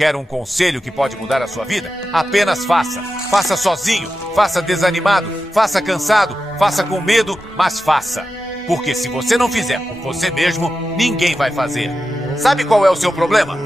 Quer um conselho que pode mudar a sua vida? Apenas faça. Faça sozinho, faça desanimado, faça cansado, faça com medo, mas faça. Porque se você não fizer por você mesmo, ninguém vai fazer. Sabe qual é o seu problema?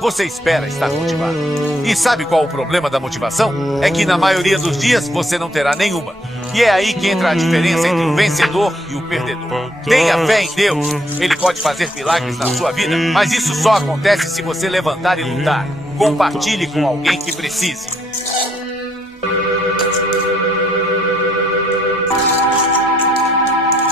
Você espera estar motivado. E sabe qual o problema da motivação? É que na maioria dos dias você não terá nenhuma. E é aí que entra a diferença entre o vencedor e o perdedor. Tenha fé em Deus. Ele pode fazer milagres na sua vida, mas isso só acontece se você levantar e lutar. Compartilhe com alguém que precise.